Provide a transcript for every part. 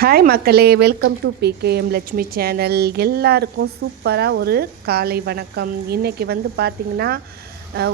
Hi மக்களே, welcome to PKM Lakshmi channel. எல்லாருக்கும் சூப்பராக ஒரு காலை வணக்கம். இன்றைக்கி வந்து பார்த்திங்கன்னா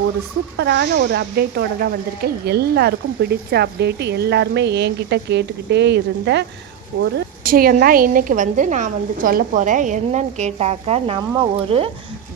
ஒரு சூப்பரான ஒரு அப்டேட்டோடு தான் வந்திருக்கேன். எல்லாருக்கும் பிடிச்ச அப்டேட்டு, எல்லாருமே என்கிட்ட கேட்டுக்கிட்டே இருந்த ஒரு விஷயந்தான் இன்றைக்கி வந்து நான் வந்து சொல்ல போகிறேன். என்னன்னு கேட்டாக்கா, நம்ம ஒரு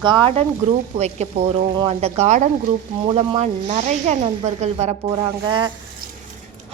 கார்டன் குரூப் வைக்க போகிறோம். அந்த கார்டன் குரூப் மூலமாக நிறைய நண்பர்கள் வர போகிறாங்க.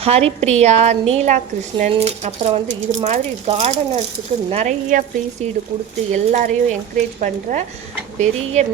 ஹரிப்ரியா, நீலா கிருஷ்ணன், அப்புறம் வந்து இது மாதிரி கார்டனர்ஸுக்கு நிறைய ஃப்ரீ சீடு கொடுத்து எல்லாரையும் என்கரேஜ் பண்ணுற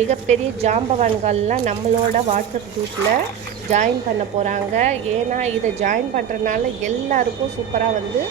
மிகப்பெரிய ஜாம்பவான்கள்லாம் நம்மளோட வாட்ஸ்அப் குரூப்பில் ஜாயின் பண்ண போகிறாங்க. ஏன்னா இதை ஜாயின் பண்ணுறதுனால எல்லாருக்கும் சூப்பராக வந்து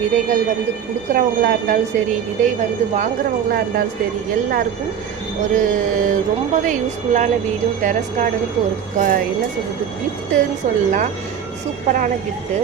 விதைகள் வந்து கொடுக்குறவங்களா இருந்தாலும் சரி, விதை வந்து வாங்குறவங்களா இருந்தாலும் சரி, எல்லாருக்கும் ஒரு ரொம்பவே யூஸ்ஃபுல்லான வீடியோ. டெரஸ் கார்டனுக்கு ஒரு என்ன சொல்கிறது, கிஃப்ட்டுன்னு சொல்லலாம். சூப்பரான கிஃப்ட்டு.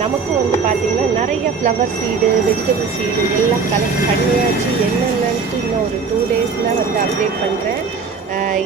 நமக்கும் வந்து பார்த்திங்கன்னா நிறைய ஃப்ளவர் சீடு, வெஜிடபிள் சீடு எல்லாம் கலெக்ட் பண்ணியாச்சு. என்னென்னன்ட்டு இன்னும் ஒரு 2 டேஸில் வந்து அப்டேட் பண்ணுறேன்.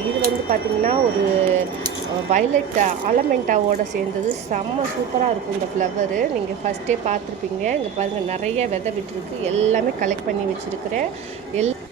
இது வந்து பார்த்திங்கன்னா ஒரு வயலட் ஆலமெண்டாவோட சேர்ந்தது. செம்ம சூப்பராக இருக்கும் இந்த ஃப்ளவரு. நீங்கள் ஃபஸ்ட்டே பார்த்துருப்பீங்க. இங்கே பாருங்கள், நிறைய விதை விட்டுருக்கு. எல்லாமே கலெக்ட் பண்ணி வச்சுருக்கிறேன்.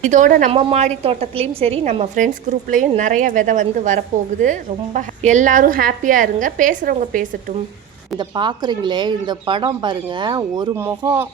இதோட நம்ம மாடி தோட்டத்துலேயும் சரி, நம்ம ஃப்ரெண்ட்ஸ் குரூப்லேயும் நிறைய விதை வந்து வரப்போகுது. ரொம்ப எல்லாரும் ஹாப்பியாக இருங்க. பேசுகிறவங்க பேசட்டும். இந்த பார்க்குறீங்களே, இந்த படம் பாருங்கள். ஒரு முகம்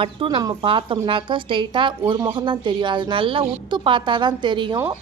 மட்டும் நம்ம பார்த்தோம்னாக்கா ஸ்ட்ரெயிட்டாக ஒரு முகம் தான் தெரியும். அது நல்லா உத்து பார்த்தா தான் தெரியும்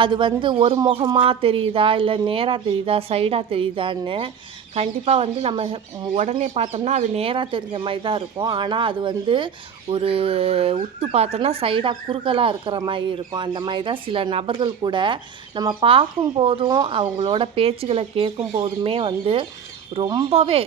அது வந்து ஒரு முகமாக தெரியுதா, இல்லை நேராக தெரியுதா, சைடாக தெரியுதான்னு. கண்டிப்பாக வந்து நம்ம உடனே பார்த்தோம்னா அது நேராக தெரிஞ்ச மாதிரி தான் இருக்கும். ஆனால் அது வந்து ஒரு உத்து பார்த்தோம்னா சைடாக குறுகலாக இருக்கிற மாதிரி இருக்கும். அந்த மாதிரி தான் சில நபர்கள் கூட நம்ம பார்க்கும்போதும் அவங்களோட பேச்சுகளை கேட்கும் போதுமே வந்து ரொம்பவே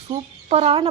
சூப்பரான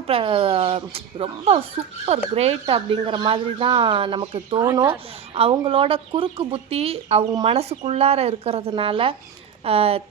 ரொம்ப சூப்பர் கிரேட் அப்படிங்கிற மாதிரி தான் நமக்கு தோணும். அவங்களோட குறுக்கு புத்தி அவங்க மனசுக்குள்ளார இருக்கிறதுனால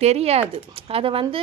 தெரியாது. அதை வந்து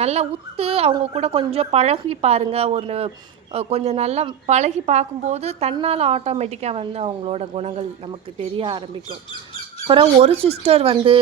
நல்லா உத்து அவங்க கூட கொஞ்சம் பழகி பாருங்கள். ஒரு கொஞ்சம் நல்லா பழகி பார்க்கும்போது தன்னால் ஆட்டோமேட்டிக்காக வந்து அவங்களோட குணங்கள் நமக்கு தெரிய ஆரம்பிக்கும். அப்புறம் ஒரு சிஸ்டர் வந்து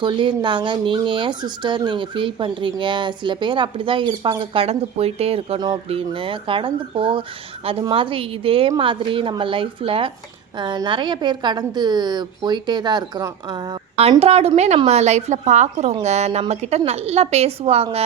சொல்லியிருந்தாங்க, நீங்கள் ஏன் சிஸ்டர் நீங்கள் ஃபீல் பண்ணுறீங்க, சில பேர் அப்படி தான் இருப்பாங்க, கடந்து போயிட்டே இருக்கணும் அப்படின்னு. அது மாதிரி இதே மாதிரி நம்ம லைஃப்பில் நிறைய பேர் கடந்து போயிட்டே தான் இருக்கிறோம். அன்றாடுமே நம்ம லைஃப்பில் பார்க்குறோங்க. நம்மக்கிட்ட நல்லா பேசுவாங்க.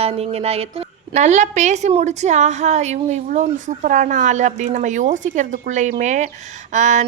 நான் நல்லா பேசி முடித்து, ஆஹா இவங்க இவ்வளோ சூப்பரான ஆள் அப்படின்னு நம்ம யோசிக்கிறதுக்குள்ளேயுமே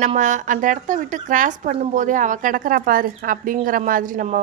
நம்ம அந்த இடத்த விட்டு கிராஸ் பண்ணும்போதே அவள் கிடக்கிறா பாரு அப்படிங்கிற மாதிரி நம்ம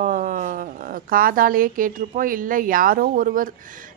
காதாலேயே கேட்டிருப்போம். இல்லை யாரோ ஒருவர்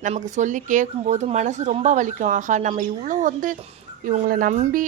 நமக்கு சொல்லி கேட்கும்போது மனசு ரொம்ப வலிக்கும். ஆஹா நம்ம இவ்வளோ வந்து இவங்கள நம்பி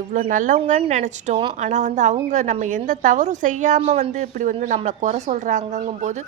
இவ்வளோ நல்லவங்கன்னு நினச்சிட்டோம். ஆனால் வந்து அவங்க நம்ம எந்த தவறும் செய்யாமல் வந்து இப்படி வந்து நம்மளை குறை சொல்கிறாங்கங்கும்போது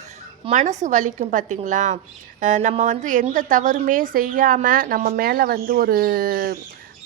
மனசு வலிக்கும் பார்த்திங்களா. நம்ம வந்து எந்த தவறுமே செய்யாமல் நம்ம மேலே வந்து ஒரு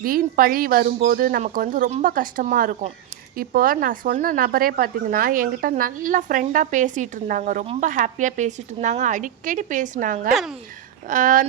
வீண் பழி வரும்போது நமக்கு வந்து ரொம்ப கஷ்டமாக இருக்கும். இப்போ நான் சொன்ன நபரே பார்த்திங்கன்னா என்கிட்ட நல்லா ஃப்ரெண்டாக பேசிகிட்டு இருந்தாங்க. ரொம்ப ஹாப்பியாக பேசிகிட்டு இருந்தாங்க. அடிக்கடி பேசினாங்க.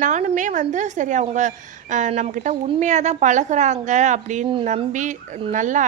நானுமே வந்து சரி அவங்க நம்மக்கிட்ட உண்மையாக தான் பழகுறாங்க அப்படின்னு நம்பி நல்லா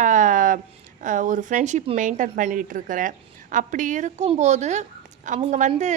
ஒரு ஃப்ரெண்ட்ஷிப் மெயின்டைன் பண்ணிகிட்டு இருக்கிறேன். அப்படி இருக்கும்போது அவங்க வந்து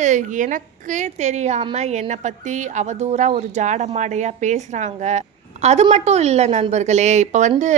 எனக்கே தெரியாமல் என்னை பற்றி அவதூறாக ஒரு ஜாட மாடையாக பேசுகிறாங்க. அது மட்டும் இல்லை நண்பர்களே, இப்போ வந்து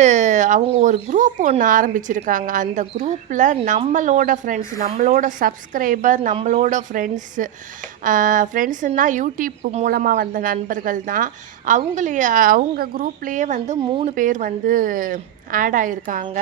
அவங்க ஒரு குரூப் ஒன்று ஆரம்பிச்சிருக்காங்க. அந்த குரூப்பில் நம்மளோட ஃப்ரெண்ட்ஸ், நம்மளோட சப்ஸ்கிரைபர், நம்மளோட ஃப்ரெண்ட்ஸுன்னா யூடியூப் மூலமாக வந்த நண்பர்கள் தான். அவங்க குரூப்லேயே வந்து 3 பேர் வந்து ஆட் ஆகியிருக்காங்க.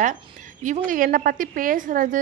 இவங்க என்னை பற்றி பேசுகிறது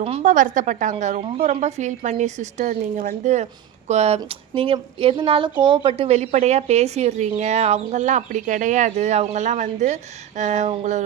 ரொம்ப வருத்தப்பட்டாங்க. ரொம்ப ரொம்ப ஃபீல் பண்ணி, சிஸ்டர் நீங்கள் வந்து நீங்கள் எதுனாலும் கோவப்பட்டு வெளிப்படையாக பேசிடுறீங்க. அவங்கெல்லாம் அப்படி கிடையாது. அவங்கெல்லாம் வந்து உங்களை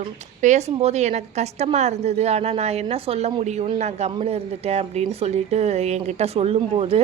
பேசும்போது எனக்கு கஷ்டமாக இருந்தது. ஆனால் நான் என்ன சொல்ல முடியும்னு நான் கம்முன்னு இருந்துட்டேன் அப்படின்னு சொல்லிட்டு என்கிட்ட சொல்லும்போது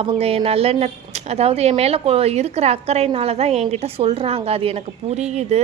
அவங்க என் நல்லெண்ண, அதாவது என் மேலே இருக்கிற அக்கறையினால தான் என்கிட்ட சொல்கிறாங்க. அது எனக்கு புரியுது.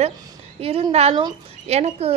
இருந்தாலும் எனக்கு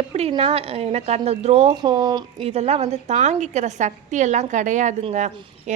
எப்படின்னா, எனக்கு அந்த துரோகம் இதெல்லாம் வந்து தாங்கிக்கிற சக்தியெல்லாம் கிடையாதுங்க.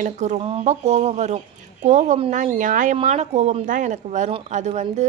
எனக்கு ரொம்ப கோபம் வரும். கோபம்னா நியாயமான கோபம் தான் எனக்கு வரும். அது வந்து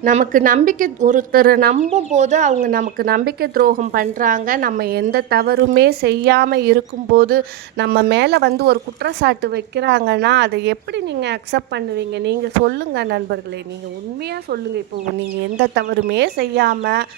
நமக்கு நம்பிக்கை ஒருத்தரை நம்பும்போது அவங்க நமக்கு நம்பிக்கை துரோகம் பண்ணுறாங்க. நம்ம எந்த தவறுமே செய்யாமல் இருக்கும்போது நம்ம மேலே வந்து ஒரு குற்றச்சாட்டு வைக்கிறாங்கன்னா அதை எப்படி நீங்கள் அக்செப்ட் பண்ணுவீங்க? நீங்கள் சொல்லுங்கள் நண்பர்களே, நீங்கள் உண்மையாக சொல்லுங்கள். இப்போது நீங்கள் எந்த தவறுமே செய்யாமல்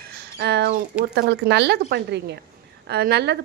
ஒருத்தங்களுக்கு நல்லது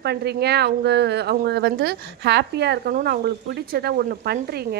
பண்ணுறீங்க, அவங்க அவங்க வந்து ஹாப்பியாக இருக்கணும்னு அவங்களுக்கு பிடிச்சதை ஒன்று பண்ணுறீங்க.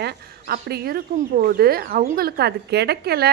அப்படி இருக்கும்போது அவங்களுக்கு அது கிடைக்கல,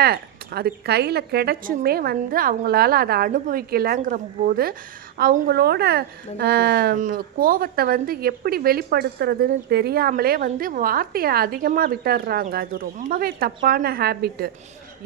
அது கையில் கிடைச்சுமே வந்து அவங்களால அதை அனுபவிக்கலைங்கிற போது அவங்களோட கோபத்தை வந்து எப்படி வெளிப்படுத்துறதுன்னு தெரியாமலே வந்து வார்த்தையை அதிகமாக விட்டுடுறாங்க. அது ரொம்பவே தப்பான ஹேபிட்டு.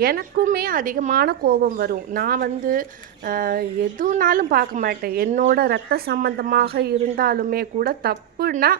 எனக்குமே அதிகமான கோபம் வரும். நான் வந்து எதுனாலும் பார்க்க மாட்டேன். என்னோட இரத்த சம்பந்தமாக இருந்தாலுமே கூட தப்புன்னா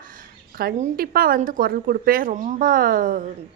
கண்டிப்பாக வந்து குரல் கொடுப்பேன். ரொம்ப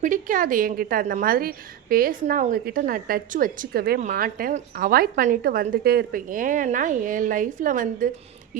பிடிக்காது என்கிட்ட அந்த மாதிரி பேசினா அவங்கக்கிட்ட நான் டச் வச்சுக்கவே மாட்டேன். அவாய்ட் பண்ணிவிட்டு வந்துகிட்டே இருப்பேன். ஏன்னா என் லைஃப்பில் வந்து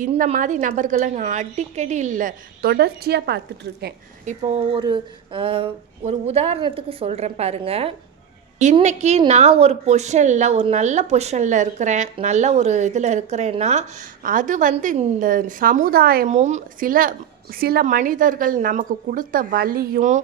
இந்த மாதிரி நபர்களை நான் அடிக்கடி இல்லை, தொடர்ச்சியாக பார்த்துட்ருக்கேன். இப்போது ஒரு உதாரணத்துக்கு சொல்கிறேன் பாருங்கள். இன்றைக்கி நான் ஒரு நல்ல பொசிஷனில் இருக்கிறேன், நல்ல ஒரு இதில் இருக்கிறேன்னா அது வந்து இந்த சமுதாயமும் சில மனிதர்கள் நமக்கு கொடுத்த வலியும்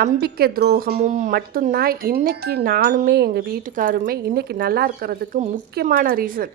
நம்பிக்கை துரோகமும் மட்டும்தான் இன்றைக்கி நானுமே எங்கள் வீட்டுக்காருமே இன்றைக்கி நல்லா இருக்கிறதுக்கு முக்கியமான ரீசன்.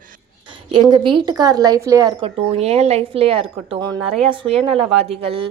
எங்கள் வீட்டுக்கார் லைஃப்லேயா இருக்கட்டும், என் லைஃப்லேயா இருக்கட்டும், நிறையா சுயநலவாதிகள்,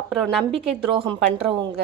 அப்புறம் நம்பிக்கை துரோகம் பண்ணுறவங்க,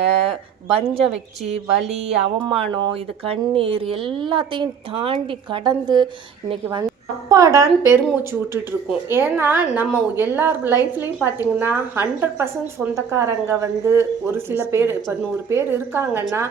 பஞ்சம் வச்சு வலி, அவமானம், இது கண்ணீர் எல்லாத்தையும் தாண்டி கடந்து இன்றைக்கி வந்து அப்பாடான்னு பெருமூச்சு விட்டுட்ருக்கோம். ஏன்னா நம்ம எல்லார் லைஃப்லேயும் பார்த்திங்கன்னா 100% சொந்தக்காரங்க வந்து ஒரு சில பேர், இப்போ 100 பேர் இருக்காங்கன்னா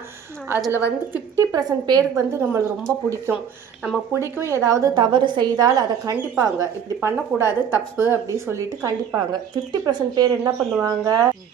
அதில் வந்து 50% பேருக்கு வந்து நம்மளுக்கு ரொம்ப பிடிக்கும். ஏதாவது தவறு செய்தால் அதை கண்டிப்பாங்க, இப்படி பண்ணக்கூடாது தப்பு அப்படின்னு சொல்லிட்டு கண்டிப்பாங்க. 50% பேர் என்ன பண்ணுவாங்க,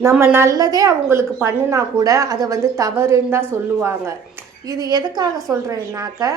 நம்ம நல்லதே அவங்களுக்கு பண்ணினா கூட அதை வந்து தவறுன்னு தான் சொல்லுவாங்க. இது எதுக்காக சொல்கிறேன்னாக்க,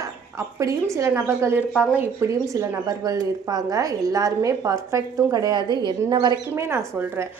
அப்படியும் சில நபர்கள் இருப்பாங்க, இப்படியும் சில நபர்கள் இருப்பாங்க. எல்லாருமே பர்ஃபெக்ட்டும் கிடையாது. என்ன வரைக்குமே நான் சொல்கிறேன்,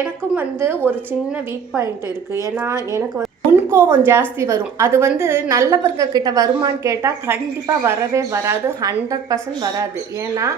எனக்கும் வந்து ஒரு சின்ன வீக் பாயிண்ட் இருக்குது. ஏன்னா எனக்கு வந்து முன்கோபம் ஜாஸ்தி வரும். அது வந்து நல்லவர்கிட்ட வருமானு கேட்டால் கண்டிப்பாக வரவே வராது, 100% வராது. ஏன்னா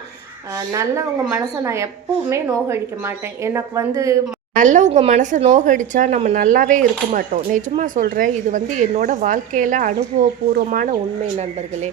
நல்லவங்க மனசை நான் எப்போவுமே நோகடிக்க மாட்டேன். எனக்கு வந்து நல்லவங்க மனசை நோகடிச்சா நம்ம நல்லாவே இருக்க மாட்டோம். நிஜமாக சொல்கிறேன், இது வந்து என்னோடய வாழ்க்கையில் அனுபவபூர்வமான உண்மை நண்பர்களே.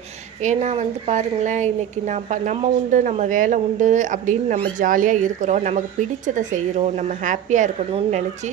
ஏன்னா வந்து பாருங்களேன், இன்றைக்கி நம்ம உண்டு, நம்ம வேலை உண்டு அப்படின்னு நம்ம ஜாலியாக இருக்கிறோம், நமக்கு பிடிச்சதை செய்கிறோம், நம்ம ஹாப்பியாக இருக்கணும்னு நினச்சி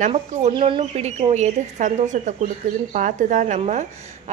நமக்கு ஒன்றொன்றும் பிடிக்கும், எது சந்தோஷத்தை கொடுக்குதுன்னு பார்த்து தான் நம்ம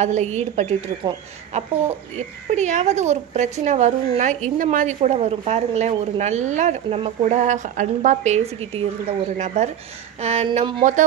அதில் ஈடுபட்டுருக்கோம். அப்போது எப்படியாவது ஒரு பிரச்சனை வரும்னா இந்த மாதிரி கூட வரும். பாருங்களேன், ஒரு நல்லா நம்ம கூட அன்பாக பேசிக்கிட்டு இருந்த ஒரு நபர்,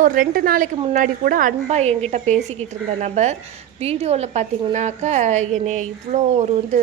ஒரு 2 நாளைக்கு முன்னாடி கூட அன்பாக என்கிட்ட பேசிக்கிட்டு இருந்த நபர் வீடியோவில் பார்த்தீங்கன்னாக்கா என்னை இவ்வளோ ஒரு வந்து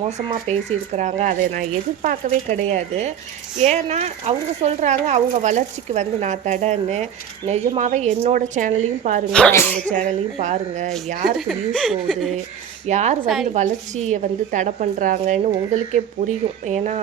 மோசமாக பேசியிருக்கிறாங்க. அதை நான் எதிர்பார்க்கவே கிடையாது. ஏன்னா அவங்க சொல்கிறாங்க அவங்க வளர்ச்சிக்கு வந்து நான் தடன்னு. நிஜமாகவே என்னோடய சேனலையும் பாருங்கள், அவங்க சேனலையும் பாருங்கள், யாருக்கு வியூஸ் போகுது, யார் வந்து வளர்ச்சியை வந்து தடை பண்ணுறாங்கன்னு உங்களுக்கே புரியும். ஏன்னா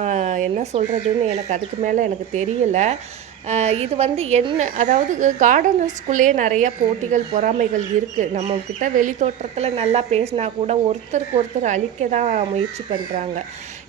என்ன சொல்கிறதுன்னு அதுக்கு மேலே எனக்கு தெரியலை. இது வந்து அதாவது கார்டனர்ஸ்குள்ளேயே நிறைய போட்டிகள், பொறாமைகள் இருக்குது. நம்மக்கிட்ட வெளி தோற்றத்தில் நல்லா பேசினா கூட ஒருத்தருக்கு ஒருத்தர் அழிக்க தான் முயற்சி பண்ணுறாங்க.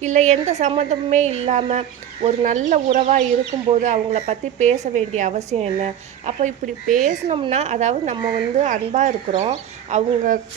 இல்லை எந்த சம்மந்தமுமே இல்லாமல் ஒரு நல்ல உறவாக இருக்கும்போது அவங்கள பற்றி பேச வேண்டிய அவசியம் என்ன? அப்போ இப்படி பேசினோம்னா, அதாவது நம்ம வந்து அன்பாக இருக்கிறோம்,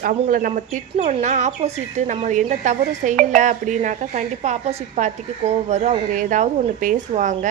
அவங்கள நம்ம திட்டினோன்னா ஆப்போசிட்டு நம்ம எந்த தவறும் செய்யலை அப்படின்னாக்கா கண்டிப்பாக ஆப்போசிட் பார்ட்டிக்கு கோவம் வரும். அவங்க ஏதாவது ஒன்று பேசுவாங்க.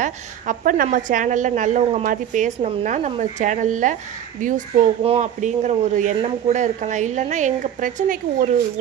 அப்போ நம்ம சேனலில் நல்லவங்க மாதிரி பேசினோம்னா நம்ம சேனலில் வியூஸ் போகும் அப்படிங்கிற ஒரு எண்ணம் கூட இருக்கலாம். இல்லைன்னா எங்கள் பிரச்சனைக்கு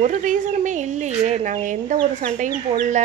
ஒரு ரீசனுமே இல்லையே, நாங்கள் எந்த ஒரு சண்டையும் போடல,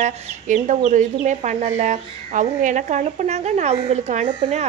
எந்த ஒரு இதுவுமே பண்ணலை. அவங்க எனக்கு அனுப்புனாங்க, நான் அவங்களுக்கு அனுப்புனேன்.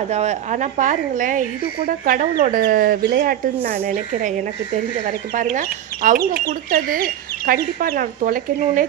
ஆனால் பாருங்களேன், இது கூட கடவுளோட விளையாட்டுன்னு நான் நினைக்கிறேன். எனக்கு தெரிஞ்ச வரைக்கும் பாருங்கள், அவங்க கொடுத்தது கண்டிப்பாக நான்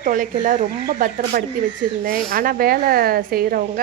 தொலைக்கலை, ரொம்ப பத்திரப்படுத்தி வச்சுருந்தேன். ஆனால் வேலை செய்கிறவங்க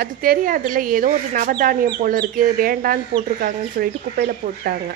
அது தெரியாதுல்ல, ஏதோ ஒரு நவதானியம் போல் இருக்குது, வேண்டான்னு போட்டிருக்காங்கன்னு சொல்லிட்டு குப்பையில் போட்டாங்க.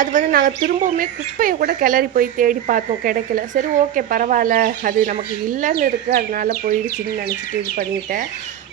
அது வந்து நாங்கள் திரும்பவுமே குப்பையை கூட கிளறி போய் தேடி பார்த்தோம், கிடைக்கல. சரி ஓகே பரவாயில்ல, அது நமக்கு இல்லைன்னு இருக்குது, அதனால போயிடுச்சுன்னு நினச்சிட்டு இது பண்ணிட்டேன்.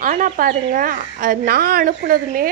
ஆனால் பாருங்கள் நான் அனுப்புனதுமே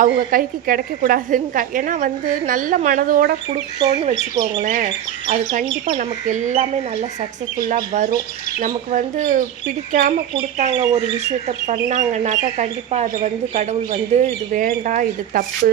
அவங்க கைக்கு கிடைக்கக்கூடாதுன்னு ஏன்னா வந்து நல்ல மனதோடு கொடுத்தோன்னு வச்சுக்கோங்களேன், அது கண்டிப்பாக நமக்கு எல்லாமே நல்லா சக்ஸஸ்ஃபுல்லாக வரும். நமக்கு வந்து பிடிக்காமல் கொடுத்தாங்க ஒரு விஷயத்த பண்ணாங்கன்னாக்கா கண்டிப்பாக அதை வந்து கடவுள் வந்து இது வேண்டாம், இது தப்பு,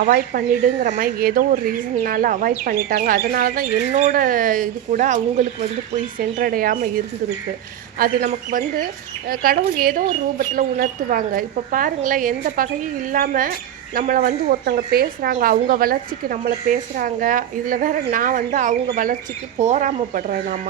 அவாய்ட் பண்ணிடுங்கிற மாதிரி ஏதோ ஒரு ரீசன்னால் அவாய்ட் பண்ணிட்டாங்க. அதனால தான் என்னோட இது கூட அவங்களுக்கு வந்து போய் சென்றடையாமல் இருந்திருக்கு. அது நமக்கு வந்து கடவுள் ஏதோ ஒரு ரூபத்தில் உணர்த்துவாங்க. இப்போ பாருங்களேன், எந்த பகையும் இல்லாமல் நம்மளை வந்து ஒருத்தவங்க பேசுகிறாங்க, அவங்க வளர்ச்சிக்கு நம்மளை பேசுகிறாங்க. இதில் வேறு நான் வந்து அவங்க வளர்ச்சிக்கு போராமப்படுறேன்.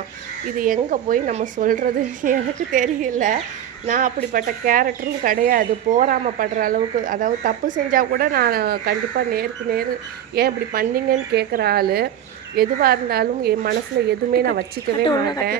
இது எங்கே போய் நம்ம சொல்கிறது எனக்கு தெரியல. நான் அப்படிப்பட்ட கேரக்டரும் கிடையாது. போராமப்படுற அளவுக்கு, அதாவது தப்பு செஞ்சால் கூட நான் கண்டிப்பாக நேருக்கு நேர் ஏன் இப்படி பண்ணீங்கன்னு கேட்குற ஆள். எதுவாக இருந்தாலும் என் மனசில் எதுவுமே நான் வச்சுக்கவே மாட்டேன்.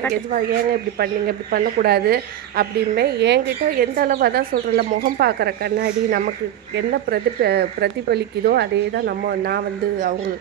ஏங்க இப்படி பண்ணீங்க, இப்படி பண்ணக்கூடாது அப்படின்பேன். என்கிட்ட எந்த அளவு அதான் சொல்கிறல, முகம் பார்க்குற கண்ணாடி நமக்கு என்ன பிரதிபலிக்குதோ அதே தான் நான் வந்து அவங்க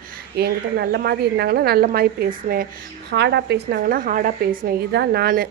என்கிட்ட நல்ல மாதிரி இருந்தாங்கன்னா நல்ல மாதிரி பேசுவேன், ஹார்டாக பேசினாங்கன்னா ஹார்டாக பேசுவேன். இதுதான் நான்.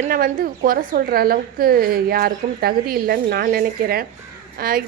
என்னை வந்து குறை சொல்கிற அளவுக்கு யாருக்கும் தகுதி இல்லைன்னு நான் நினைக்கிறேன்.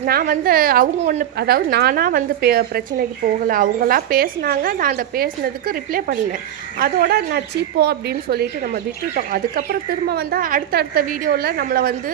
நான் வந்து அவங்க அதாவது நானாக வந்து பிரச்சனைக்கு போகலை. அவங்களா பேசினாங்க, நான் அந்த பேசினதுக்கு ரிப்ளை பண்ணேன். அதோட நான் சீப்போ அப்படின்னு சொல்லிட்டு நம்ம விட்டுட்டோம். அதுக்கப்புறம் திரும்ப வந்து அடுத்தடுத்த வீடியோவில் நம்மளை வந்து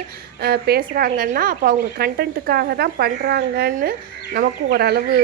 பேசுகிறாங்கன்னா அப்போ அவங்க கண்டென்ட்டுக்காக தான் பண்ணுறாங்கன்னு நமக்கும் ஓரளவு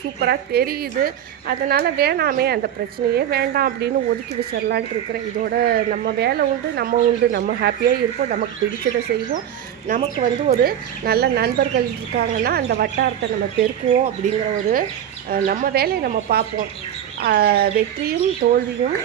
சூப்பராக தெரியுது. அதனால் வேணாமே, அந்த பிரச்சனையே வேண்டாம் அப்படின்னு ஒதுக்கி வச்சிடலான்ட்டு இருக்கிறேன். இதோட நம்ம வேலை உண்டு, நம்ம ஹாப்பியாக இருப்போம், நமக்கு பிடிச்சதை செய்வோம். நமக்கு வந்து ஒரு நல்ல நண்பர்கள் இருக்காங்கன்னா அந்த வட்டாரத்தை நம்ம பெருக்குவோம் அப்படிங்கிற ஒரு நம்ம வேலையை நம்ம பார்ப்போம். வெற்றியும் தோல்வியும்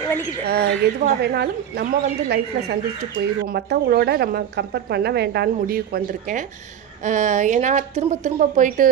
எதுவாக வேணாலும் நம்ம வந்து லைஃப்பில் சந்திச்சுட்டு போயிடுவோம். மற்றவங்களோட நம்ம கம்பேர் பண்ண வேண்டான்னு முடிவுக்கு வந்திருக்கேன். ஏன்னா திரும்ப திரும்ப போயிட்டு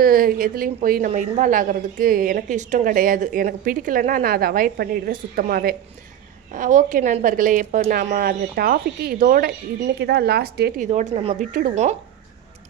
எதுலேயும் போய் நம்ம இன்வால்வ் ஆகிறதுக்கு எனக்கு இஷ்டம் கிடையாது. எனக்கு பிடிக்கலைன்னா நான் அதை அவாய்ட் பண்ணிவிடுவேன் சுத்தமாகவே. ஓகே நண்பர்களே, இப்போ நாம் அந்த டாபிக்கு இதோட இன்றைக்கி தான் லாஸ்ட் டேட், இதோடு நம்ம விட்டுடுவோம்.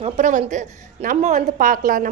அப்புறம் வந்து நம்ம வந்து பார்க்கலாம்.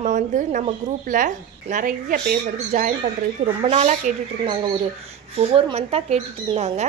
நம்ம குரூப்பில் நிறைய பேர் வந்து ஜாயின் பண்ணுறதுக்கு ரொம்ப நாளாக கேட்டுட்ருந்தாங்க. ஒரு 4 மந்த்தாக கேட்டுட்ருந்தாங்க.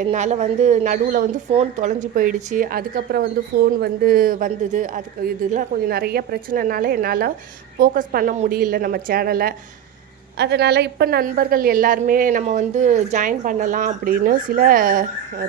என்னால் வந்து நடுவில் வந்து ஃபோன் தொலைஞ்சி போயிடுச்சு. அதுக்கப்புறம் வந்து ஃபோன் வந்தது. இதெல்லாம் கொஞ்சம் நிறைய பிரச்சனைனால என்னால் ஃபோக்கஸ் பண்ண முடியல நம்ம சேனலை. அதனால் இப்போ நண்பர்கள் எல்லாருமே நம்ம வந்து ஜாயின் பண்ணலாம் அப்படின்னு சில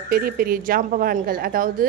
பெரிய பெரிய ஜாம்பவான்கள், அதாவது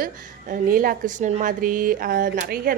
நீலா கிருஷ்ணன் மாதிரி நிறைய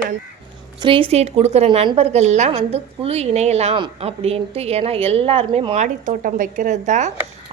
ஃப்ரீ சீட் கொடுக்குற நண்பர்கள்லாம் வந்து குழு இணையலாம் அப்படின்ட்டு. ஏன்னா எல்லாருமே மாடி தோட்டம் வைக்கிறது தான்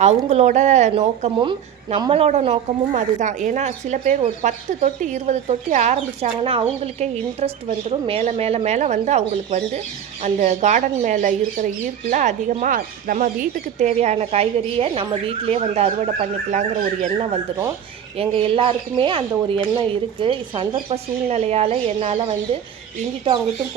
அவங்களோட நோக்கமும் நம்மளோட நோக்கமும் அதுதான். ஏன்னா சில பேர் ஒரு 10 தொட்டி 20 தொட்டி ஆரம்பித்தாங்கன்னா அவங்களுக்கே இன்ட்ரெஸ்ட் வந்துடும். மேலே மேலே மேலே வந்து அவங்களுக்கு வந்து அந்த கார்டன் மேலே இருக்கிற ஈர்ப்பில் அதிகமாக நம்ம வீட்டுக்கு தேவையான காய்கறியை நம்ம வீட்டிலே வந்து அறுவடை பண்ணிக்கலாங்கிற ஒரு எண்ணம் வந்துடும். எங்கள் எல்லாருக்குமே அந்த ஒரு எண்ணம் இருக்குது. சந்தர்ப்ப சூழ்நிலையால் என்னால் வந்து இங்கிட்டும் அங்கிட்டும்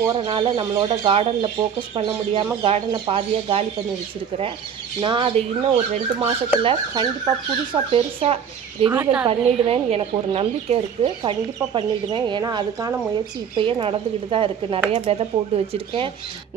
போகிறனால நம்மளோட கார்டனில் ஃபோக்கஸ் பண்ண முடியாமல் கார்டனை பாதியாக காலி பண்ணி வச்சுருக்கிறேன். நான் அதை இன்னும் ஒரு 2 மாதத்தில் கண்டிப்பாக புதுசாக பெருசாக ரினிவல் பண்ணிவிடுவேன்னு எனக்கு ஒரு நம்பிக்கை இருக்குது. கண்டிப்பாக பண்ணிவிடுவேன். ஏன்னா அதுக்கான முயற்சி இப்போயே நடந்துக்கிட்டு தான் இருக்குது. நிறையா விதை போட்டு வச்சுருக்கேன்.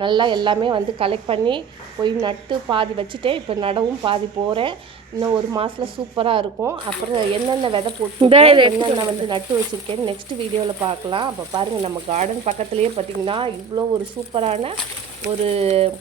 நல்லா எல்லாமே வந்து கலெக்ட் பண்ணி போய் நட்டு பாதி வச்சுட்டேன். இப்போ நடவும் பாதி போகிறேன். இன்னும் 1 மாதத்தில் சூப்பராக இருக்கும். அப்புறம் என்னென்ன விதை போட்டு என்னென்ன வந்து நட்டு வச்சுருக்கேன்னு நெக்ஸ்ட் வீடியோவில் பார்க்கலாம். அப்போ பாருங்கள், நம்ம கார்டன் பக்கத்துலேயே பார்த்திங்கன்னா இவ்வளோ ஒரு சூப்பரான ஒரு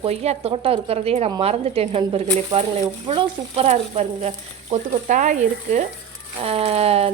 கொய்யா தோட்டம் இருக்கிறதையே நான் மறந்துட்டேன் நண்பர்களே. பாருங்களேன் எவ்வளோ சூப்பராக இருக்குது பாருங்கள், கொத்து கொத்தாக இருக்குது.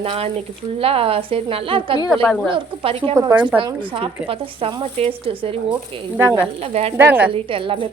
நான் இன்னைக்கு ஃபுல்லாக சரி நல்லா இருக்காது இவ்வளோ இருக்குது பறிக்காமல் வச்சுருக்காங்கன்னு சாப்பிட்டு பார்த்தா செம்ம டேஸ்ட்டு. சரி ஓகே நல்ல வேண்டாம்னு சொல்லிட்டு எல்லாமே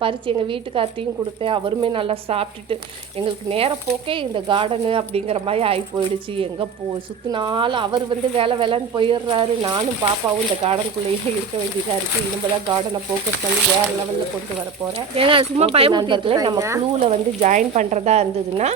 பறித்து எங்கள் வீட்டுக்கார்ட்டையும் கொடுத்தேன். அவருமே நல்லா சாப்பிட்டுட்டு எங்களுக்கு நேரம் போக்கே இந்த கார்டனு அப்படிங்கிற மாதிரி ஆகி போயிடுச்சு. எங்கே சுற்றினாலும் அவர் வந்து வேலைன்னு போயிடுறாரு. நானும் பாப்பாவும் இந்த கார்டனுக்குள்ளேயே இருக்க வேண்டியதாக இருக்குது. இனிமே தான் கார்டனை ஃபோக்கஸ் பண்ணி வேறு லெவலில் கொண்டு வர போகிறேன். ஏன்னா சும்மா நண்பர்களே, நம்ம குழுவில் வந்து ஜாயின் பண்ணுறதா இருந்ததுன்னா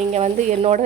நீங்கள் வந்து என்னோட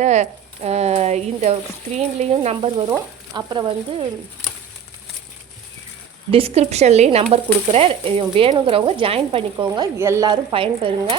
இந்த ஸ்க்ரீன்லேயும் நம்பர் வரும். அப்புறம் வந்து டிஸ்கிரிப்ஷன்லேயும் நம்பர் கொடுக்குறேன். வேணுங்கிறவங்க ஜாயின் பண்ணிக்கோங்க. எல்லோரும் பயன்பெறுங்க.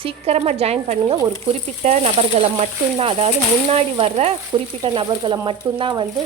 சீக்கிரமாக ஜாயின் பண்ணுங்கள். ஒரு குறிப்பிட்ட நபர்களை மட்டும்தான், அதாவது முன்னாடி வர்ற குறிப்பிட்ட நபர்களை மட்டும்தான் வந்து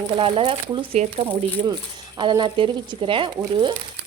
எங்களால் குழு சேர்க்க முடியும். அதை நான் தெரிவிச்சுக்கிறேன். ஒரு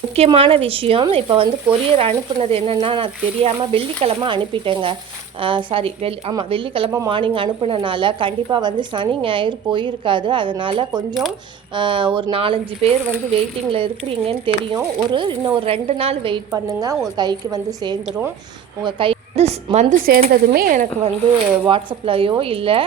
முக்கியமான விஷயம், இப்போ வந்து கொரியர் அனுப்புனது என்னென்னா, நான் தெரியாமல் வெள்ளிக்கிழமை அனுப்பிட்டேங்க. சாரி வெள்ளிக்கிழமை மார்னிங் அனுப்புனனால கண்டிப்பாக வந்து சனி ஞாயிறு போயிருக்காது. அதனால் கொஞ்சம் ஒரு 4-5 பேர் வந்து வெயிட்டிங்கில் இருக்கிறீங்கன்னு தெரியும். இன்னும் ஒரு 2 நாள் வெயிட் பண்ணுங்கள், உங்கள் கைக்கு வந்து சேர்ந்துடும். உங்கள் கை வந்து சேர்ந்ததுமே எனக்கு வந்து வாட்ஸ்அப்லையோ இல்லை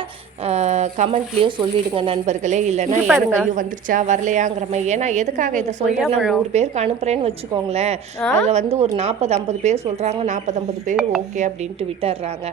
கமெண்ட்லேயோ சொல்லிவிடுங்க நண்பர்களே. இல்லைன்னா எனக்கு ஐயோ வந்துருச்சா வரலையாங்கிற மாதிரி. ஏன்னா எதுக்காக இதை சொல்கிறேன்னா, 100 பேருக்கு அனுப்புகிறேன்னு வச்சுக்கோங்களேன், அதில் வந்து ஒரு 40-50 பேர் சொல்கிறாங்க, 40-50 பேர் ஓகே அப்படின்ட்டு விட்டுடுறாங்க.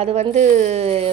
அது வந்து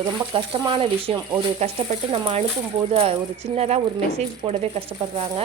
ரொம்ப கஷ்டமான விஷயம். ஒரு கஷ்டப்பட்டு நம்ம அனுப்பும்போது ஒரு சின்னதாக ஒரு மெசேஜ் போடவே கஷ்டப்படுறாங்க.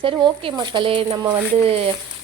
சரி ஓகே மக்களே, நம்ம வந்து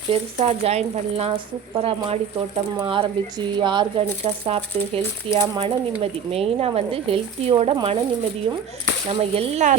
பெருசாக ஜாயின் பண்ணலாம். சூப்பராக மாடி தோட்டம் ஆரம்பித்து ஆர்கானிக்காக சாப்பிட்டு ஹெல்த்தியாக மன நிம்மதி, மெயினாக வந்து ஹெல்த்தியோட மன நிம்மதியும் நம்ம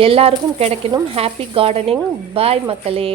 எல்லாருக்கும் கிடைக்கணும். Happy gardening. பாய் மக்களே.